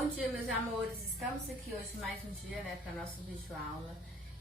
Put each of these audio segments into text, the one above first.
Bom dia, meus amores. Estamos aqui hoje mais um dia, né, para nosso vídeo aula.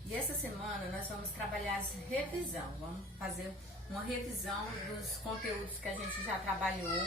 E essa semana nós vamos trabalhar a revisão. Vamos fazer uma revisão dos conteúdos que a gente já trabalhou.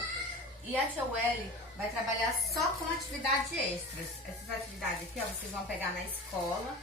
E a Tia Welly vai trabalhar só com atividade extras. Essas atividades aqui, ó, vocês vão pegar na escola.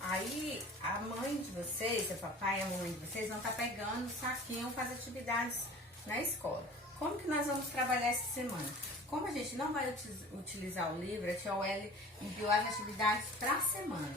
Aí a mãe de vocês, o papai e a mamãe de vocês vão estar pegando o saquinho com as atividades na escola. Como que nós vamos trabalhar essa semana? Como a gente não vai utilizar o livro, a Tia Welly enviou as atividades para a semana.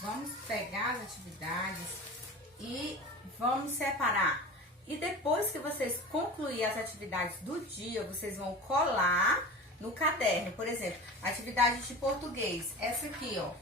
Vamos pegar as atividades e vamos separar. E depois que vocês concluírem as atividades do dia, vocês vão colar no caderno. Por exemplo, atividade de português. Essa aqui, ó,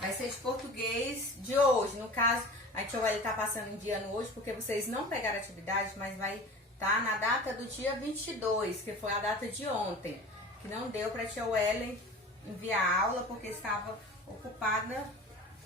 vai ser de português de hoje. No caso, a Tia Welly tá passando em dia no hoje, porque vocês não pegaram a atividade, mas vai tá na data do dia 22, que foi a data de ontem, que não deu para a Tia Welly enviar a aula porque estava ocupada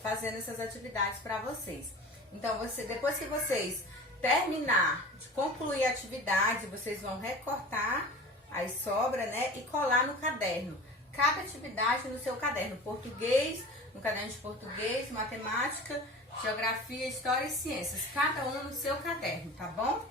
fazendo essas atividades para vocês. Então, depois que vocês terminar de concluir a atividade, vocês vão recortar as sobras, né, e colar no caderno. Cada atividade no seu caderno, português, no caderno de português, matemática, geografia, história e ciências, cada um no seu caderno, tá bom?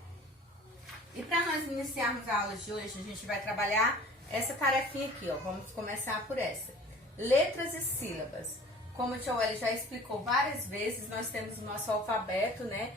E para nós iniciarmos a aula de hoje, a gente vai trabalhar essa tarefinha aqui, ó. Vamos começar por essa. Letras e sílabas. Como a Tia Welly já explicou várias vezes, nós temos o nosso alfabeto, né?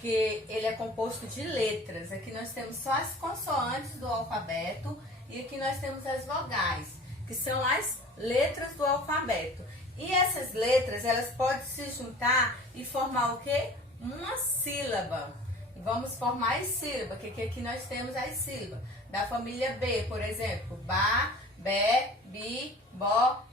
Que ele é composto de letras. Aqui nós temos só as consoantes do alfabeto e aqui nós temos as vogais, que são as letras do alfabeto. E essas letras, elas podem se juntar e formar o quê? Uma sílaba. Vamos formar as sílabas, que aqui nós temos as sílabas da família B, por exemplo, ba, bé, bi, bo,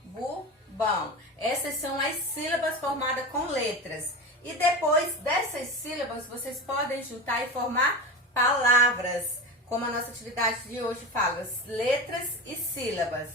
bu, bão. Essas são as sílabas formadas com letras. E depois dessas sílabas, vocês podem juntar e formar palavras, como a nossa atividade de hoje fala, as letras e sílabas.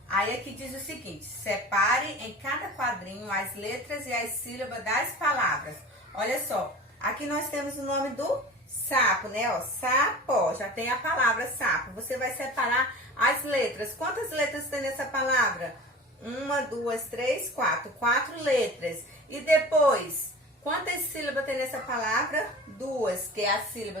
Aí aqui diz o seguinte: separe em cada quadrinho as letras e as sílabas das palavras. Olha só. Aqui nós temos o nome do sapo, né? Ó, sapo, já tem a palavra sapo. Você vai separar as letras. Quantas letras tem nessa palavra? 1, 2, 3, 4. 4 letras. E depois, quantas sílabas tem nessa palavra? 2, que é a sílaba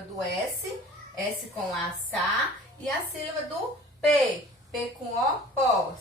do S, S com A, sa, e a sílaba do P, P com O, pó,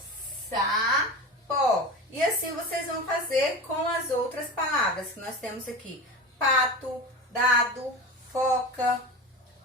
sapo. E assim vocês vão fazer com as outras palavras que nós temos aqui. Pato, dado, foca,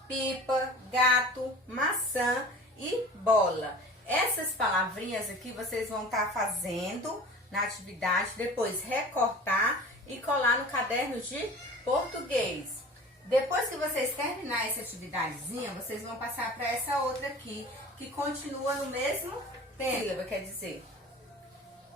pipa, gato, maçã e bola. Essas palavrinhas aqui vocês vão estar fazendo na atividade, depois recortar e colar no caderno de português. Depois que vocês terminarem essa atividadezinha, vocês vão passar para essa outra aqui, que continua no mesmo tempo. Sílaba, quer dizer,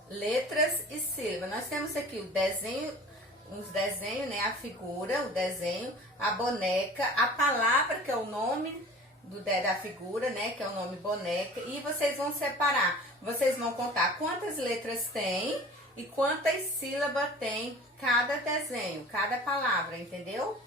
letras e sílaba. Nós temos aqui o desenho, os desenhos, né? A figura, o desenho, a boneca, a palavra, que é o nome da figura, né? Que é o nome boneca. E vocês vão separar. Vocês vão contar quantas letras tem e quantas sílabas tem cada desenho, cada palavra, entendeu?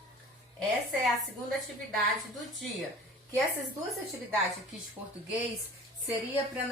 Essa é a segunda atividade do dia. Que essas duas atividades aqui de português seria para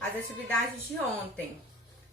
as atividades de ontem.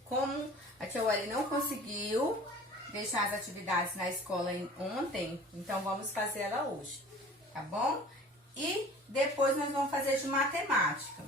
Como a Tia Welly não conseguiu deixar as atividades na escola ontem, então vamos fazer ela hoje, tá bom? E depois nós vamos fazer de matemática.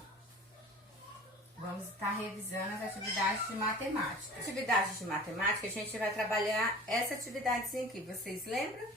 Vamos estar revisando as atividades de matemática. Atividades de matemática, a gente vai trabalhar essa atividadezinha aqui. Vocês lembram?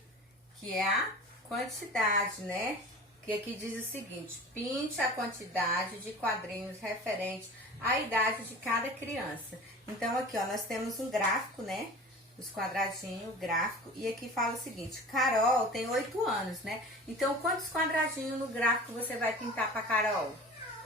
Que é a quantidade, né? Que aqui diz o seguinte: pinte a quantidade de quadrinhos referente à idade de cada criança. Então, aqui, ó, nós temos um gráfico, né? Os quadradinhos, gráfico. E aqui fala o seguinte: Carol tem 8 anos, né? Então, quantos quadradinhos no gráfico você vai pintar para Carol?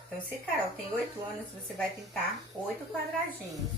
Então, se Carol tem 8 anos, você vai pintar 8 quadradinhos.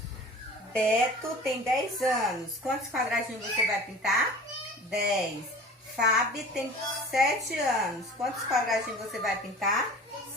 Beto tem 10 anos. Quantos quadradinhos você vai pintar? 10. Fábio tem 7 anos. Quantos quadradinhos você vai pintar?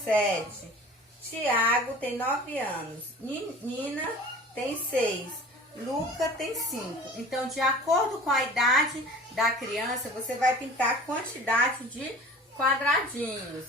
7. Tiago tem 9 anos. Nina tem 6. Luca tem 5. Então, de acordo com a idade da criança, você vai pintar a quantidade de quadradinhos.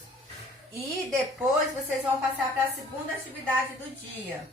E depois vocês vão passar para a segunda atividade do dia,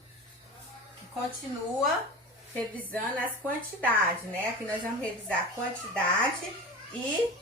que continua revisando as quantidades, né? Aqui nós vamos revisar a quantidade e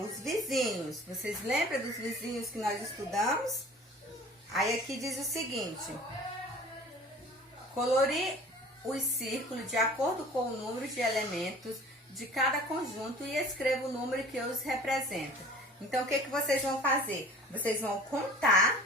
os vizinhos. Vocês lembram dos vizinhos que nós estudamos? Aí aqui diz o seguinte: colorir os círculos de acordo com o número de elementos de cada conjunto e escreva o número que os representa. Então, o que vocês vão fazer? Vocês vão contar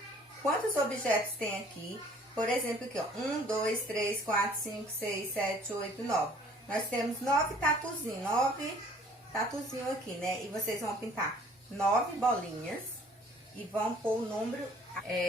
quantos objetos tem aqui. Por exemplo, aqui, ó, 1, 2, 3, 4, 5, 6, 7, 8, 9. Nós temos 9 tatuzinhos aqui, né? E vocês vão pintar 9 bolinhas e vão pôr o número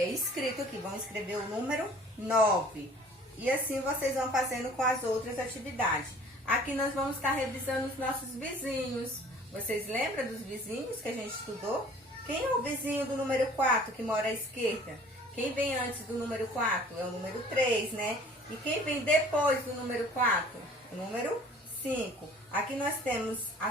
escrito aqui. Vão escrever o número 9. E assim vocês vão fazendo com as outras atividades. Aqui nós vamos estar revisando os nossos vizinhos. Vocês lembram dos vizinhos que a gente estudou? Quem é o vizinho do número 4 que mora à esquerda? Quem vem antes do número 4? É o número 3, né? E quem vem depois do número 4? O número 5. Aqui nós temos a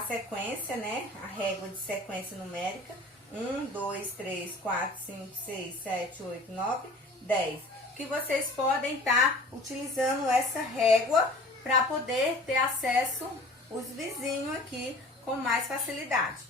sequência, né? A régua de sequência numérica. 1, 2, 3, 4, 5, 6, 7, 8, 9, 10. Que vocês podem estar utilizando essa régua para poder ter acesso os vizinhos aqui com mais facilidade.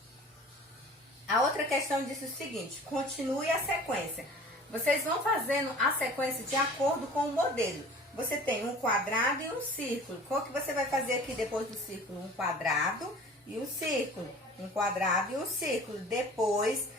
A outra questão diz o seguinte: continue a sequência. Vocês vão fazendo a sequência de acordo com o modelo. Você tem um quadrado e um círculo. Qual que você vai fazer aqui depois do círculo? Um quadrado e um círculo. Um quadrado e um círculo. Depois,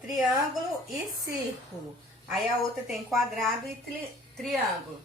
triângulo e círculo. Aí a outra tem quadrado e triângulo.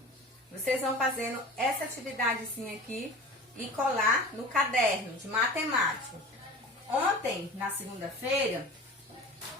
Vocês vão fazendo essa atividadezinha aqui e colar no caderno de matemática. Ontem, na segunda-feira,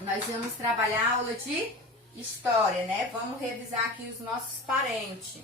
nós íamos trabalhar a aula de história, né? Vamos revisar aqui os nossos parentes.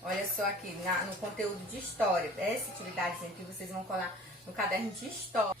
Olha só aqui, no conteúdo de história. Essa atividadezinha aqui vocês vão colar no caderno de história.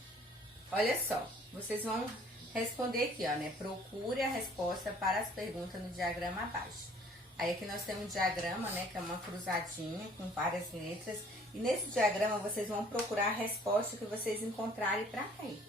Olha só, vocês vão responder aqui, ó, né? Procure a resposta para as perguntas no diagrama abaixo. Aí aqui nós temos um diagrama, né? Que é uma cruzadinha com várias letras. E nesse diagrama vocês vão procurar a resposta que vocês encontrarem para aí.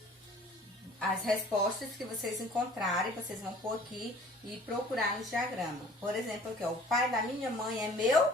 As respostas que vocês encontrarem, vocês vão pôr aqui e procurar no diagrama. Por exemplo, aqui, ó, o pai da minha mãe é meu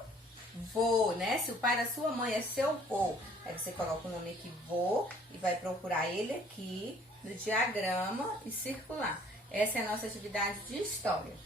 vô, né? Se o pai da sua mãe é seu vô, aí você coloca o nome aqui, vô, e vai procurar ele aqui no diagrama e circular. Essa é a nossa atividade de história.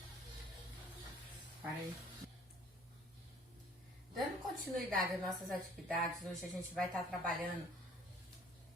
Dando continuidade às nossas atividades, hoje a gente vai estar trabalhando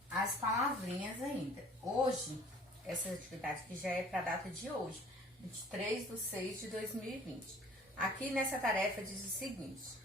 as palavrinhas ainda. Hoje, essa atividade que já é para a data de hoje, 23/6/2020. Aqui nessa tarefa diz o seguinte: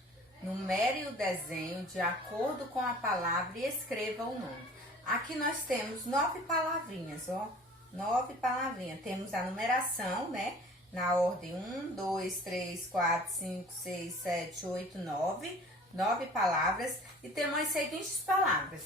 numere o desenho de acordo com a palavra e escreva o nome. Aqui nós temos 9 palavrinhas, ó. 9 palavrinhas. Temos a numeração, né? Na ordem 1, 2, 3, 4, 5, 6, 7, 8, 9. 9 palavras. E temos as seguintes palavras: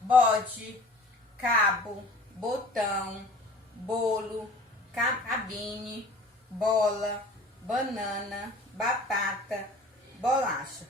bode, cabo, botão, bolo, cabine, bola, banana, batata, bolacha.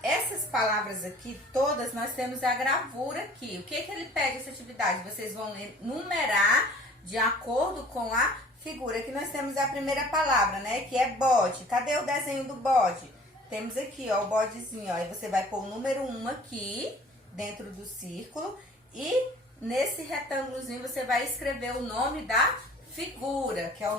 Essas palavras aqui, todas, nós temos a gravura aqui. O que ele pede essa atividade? Vocês vão numerar de acordo com a figura. Aqui nós temos a primeira palavra, né? Que é bode. Cadê o desenho do bode? Temos aqui, ó, o bodezinho, ó. E você vai pôr o número 1 aqui, dentro do círculo. E nesse retângulozinho você vai escrever o nome da figura, que é o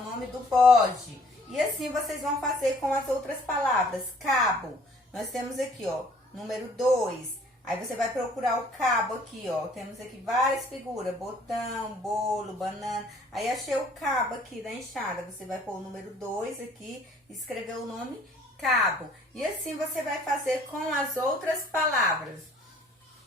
nome do bode. E assim vocês vão fazer com as outras palavras. Cabo. Nós temos aqui, ó, número 2. Aí você vai procurar o cabo aqui, ó. Temos aqui várias figuras. Botão, bolo, banana. Aí achei o cabo aqui da enxada. Você vai pôr o número 2 aqui e escrever o nome cabo. E assim você vai fazer com as outras palavras.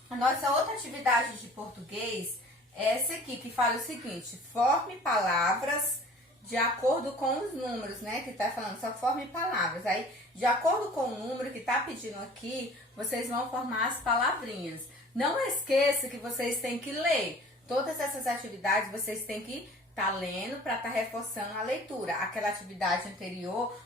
A nossa outra atividade de português é essa aqui, que fala o seguinte: forme palavras de acordo com os números, né? Que tá falando, só forme palavras. Aí, de acordo com o número que tá pedindo aqui, vocês vão formar as palavrinhas. Não esqueça que vocês têm que ler. Todas essas atividades vocês têm que estar lendo para estar reforçando a leitura. Aquela atividade anterior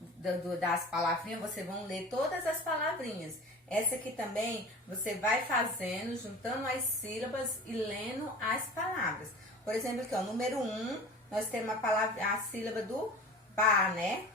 das palavrinhas, vocês vão ler todas as palavrinhas. Essa aqui também você vai fazendo, juntando as sílabas e lendo as palavras. Por exemplo, aqui, ó, número 1, nós temos a sílaba do ba, né?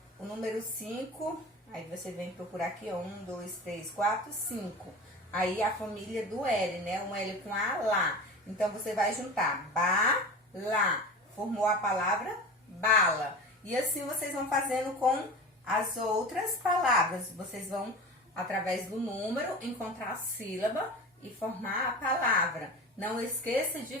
O número 5, aí você vem procurar aqui, ó, 1, 2, 3, 4, 5. Aí a família do L, né? Um L com A, lá. Então, você vai juntar ba, lá. Formou a palavra bala. E assim vocês vão fazendo com as outras palavras. Vocês vão, através do número, encontrar a sílaba e formar a palavra. Não esqueça de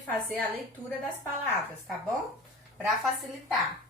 fazer a leitura das palavras, tá bom? Para facilitar.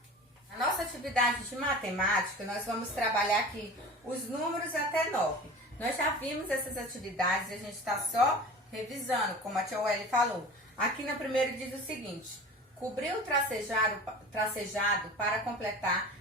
Na nossa atividade de matemática, nós vamos trabalhar aqui os números até 9. Nós já vimos essas atividades e a gente está só revisando, como a tia Welly falou. Aqui na primeira diz o seguinte: cobrir o tracejado para completar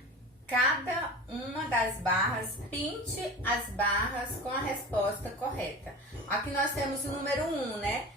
cada uma das barras, pinte as barras com a resposta correta. Aqui nós temos o número 1, né?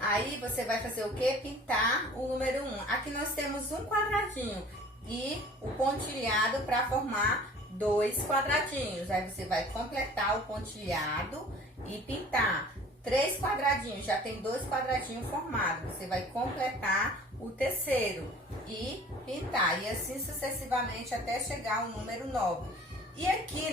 Aí você vai fazer o quê? Pintar o número 1. Aqui nós temos um quadradinho e o pontilhado para formar 2 quadradinhos. Aí você vai completar o pontilhado e pintar 3 quadradinhos. Já tem 2 quadradinhos formados. Você vai completar o terceiro e pintar. E assim sucessivamente até chegar ao número 9. E aqui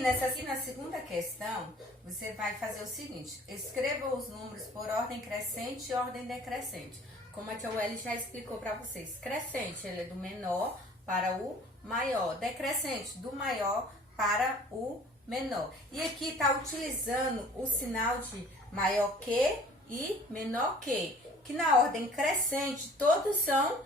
na segunda questão, você vai fazer o seguinte: escreva os números por ordem crescente e ordem decrescente. Como a tia Welly já explicou para vocês. Crescente, ele é do menor para o maior. Decrescente, do maior para o menor. E aqui está utilizando o sinal de maior que e menor que na ordem crescente todos são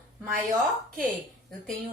maior que. Eu tenho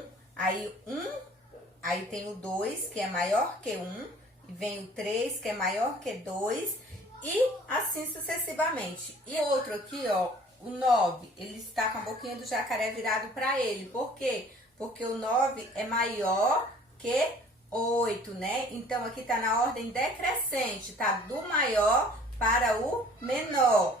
aí tem o 2, que é maior que 1, e vem o 3, que é maior que 2, e assim sucessivamente. E outro aqui, ó, o 9, ele está com a boquinha do jacaré virado para ele. Por quê? Porque o 9 é maior que 8, né? Então, aqui tá na ordem decrescente, tá? Do maior para o menor.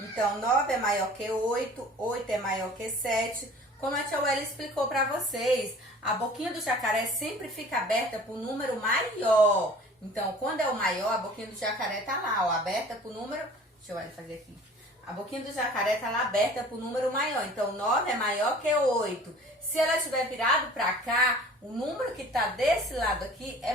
Então, 9 é maior que 8, 8 é maior que 7. Como a tia Welly explicou para vocês, a boquinha do jacaré sempre fica aberta para o número maior. Então, quando é o maior, a boquinha do jacaré tá lá, ó, aberta para o número... Deixa eu fazer aqui. A boquinha do jacaré tá lá aberta para o número maior. Então, 9 é maior que 8. Se ela estiver virado para cá, o número que tá desse lado aqui é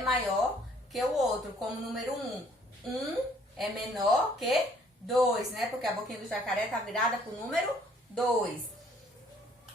maior que o outro, como o número 1. 1 é menor que 2, né? Porque a boquinha do jacaré tá virada para o número 2.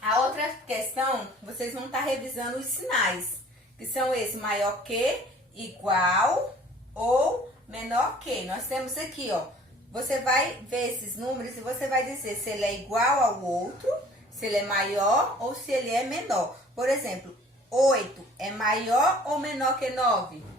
A outra questão, vocês vão estar revisando os sinais, que são esses: maior que, igual ou menor que. Nós temos aqui, ó, você vai ver esses números e você vai dizer se ele é igual ao outro, se ele é maior ou se ele é menor. Por exemplo, 8 é maior ou menor que 9?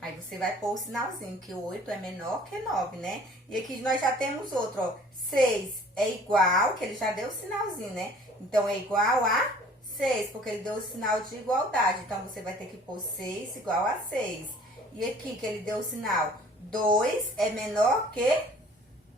Aí você vai pôr o sinalzinho que 8 é menor que 9, né? E aqui nós já temos outro, ó. 6 é igual, que ele já deu o sinalzinho, né? Então, é igual a 6, porque ele deu o sinal de igualdade. Então, você vai ter que pôr 6 igual a 6. E aqui, que ele deu o sinal 2 é menor que...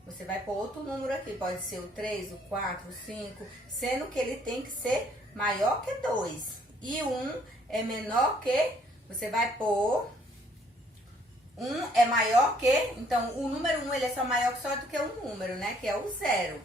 Você vai pôr outro número aqui. Pode ser o 3, o 4, o 5. Sendo que ele tem que ser maior que 2. E 1 é menor que... Você vai pôr... 1 é maior que... Então, o número 1 ele é só maior só do que um número, né? Que é o 0.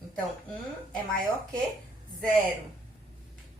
Então, 1 é maior que 0.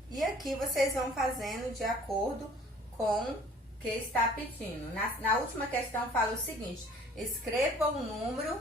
E aqui vocês vão fazendo de acordo com o que está pedindo. Na última questão fala o seguinte: escreva o número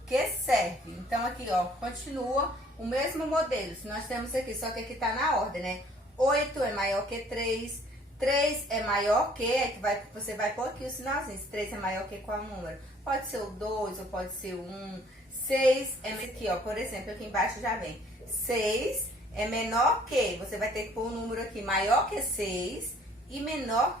que serve. Então, aqui, ó, continua o mesmo modelo. Se nós temos aqui, só que aqui tá na ordem, né? 8 é maior que 3. 3 é maior que, você vai pôr aqui o sinalzinho. Se 3 é maior que qual número? Pode ser o 2 ou pode ser o 1. 6 é aqui, ó, por exemplo, aqui embaixo já vem. 6 é menor que, você vai ter que pôr um número aqui maior que 6 e menor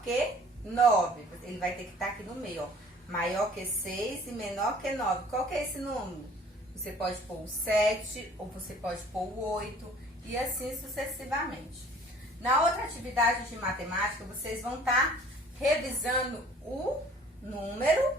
que 9. Ele vai ter que estar aqui no meio, ó. Maior que 6 e menor que 9. Qual que é esse número? Você pode pôr o 7 ou você pode pôr o 8 e assim sucessivamente. Na outra atividade de matemática, vocês vão estar revisando o número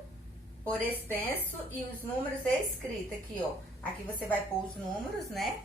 por extenso e os números escritos aqui, ó. Aqui você vai pôr os números, né?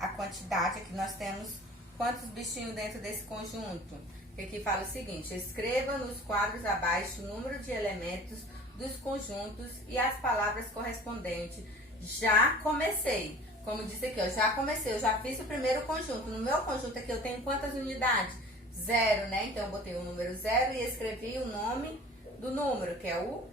A quantidade, aqui nós temos quantos bichinhos dentro desse conjunto. E aqui fala o seguinte: escreva nos quadros abaixo o número de elementos dos conjuntos e as palavras correspondentes. Já comecei. Como disse aqui, eu já comecei, eu já fiz o primeiro conjunto. No meu conjunto aqui eu tenho quantas unidades? 0, né? Então eu botei o número 0 e escrevi o nome do número, que é o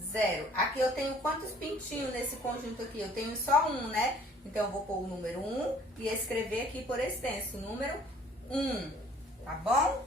0. Aqui eu tenho quantos pintinhos nesse conjunto aqui? Eu tenho só um, né? Então eu vou pôr o número 1 e escrever aqui por extenso, o número 1, tá bom?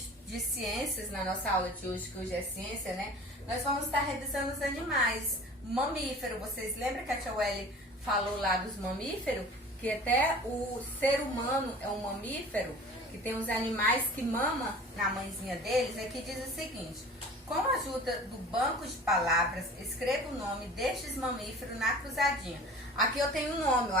De ciências na nossa aula de hoje, que hoje é ciência, né? Nós vamos estar revisando os animais. Mamífero, vocês lembram que a tia Welly falou lá dos mamíferos? Que até o ser humano é um mamífero, que tem os animais que mamam na mãezinha deles. Aqui diz o seguinte: com a ajuda do banco de palavras, escreva o nome destes mamíferos na cruzadinha. Aqui eu tenho o nome, a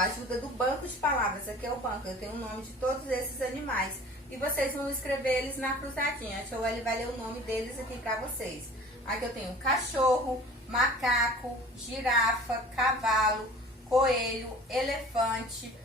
ajuda do banco de palavras, aqui é o banco, eu tenho o nome de todos esses animais. E vocês vão escrever eles na cruzadinha. A tia Welly vai ler o nome deles aqui pra vocês. Aqui eu tenho cachorro, macaco, girafa, cavalo, coelho, elefante,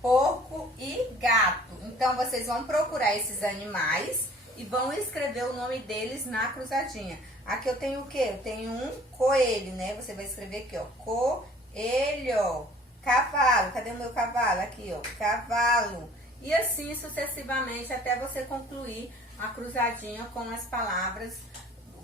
porco e gato. Então vocês vão procurar esses animais e vão escrever o nome deles na cruzadinha. Aqui eu tenho o quê? Eu tenho um coelho, né? Você vai escrever aqui, ó, coelho. Cavalo, cadê o meu cavalo? Aqui, ó, cavalo. E assim sucessivamente até você concluir a cruzadinha com as palavras,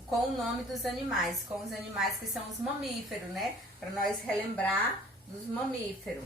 com o nome dos animais, com os animais que são os mamíferos, né? Para nós relembrar dos mamíferos.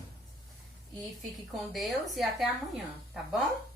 E fique com Deus e até amanhã, tá bom?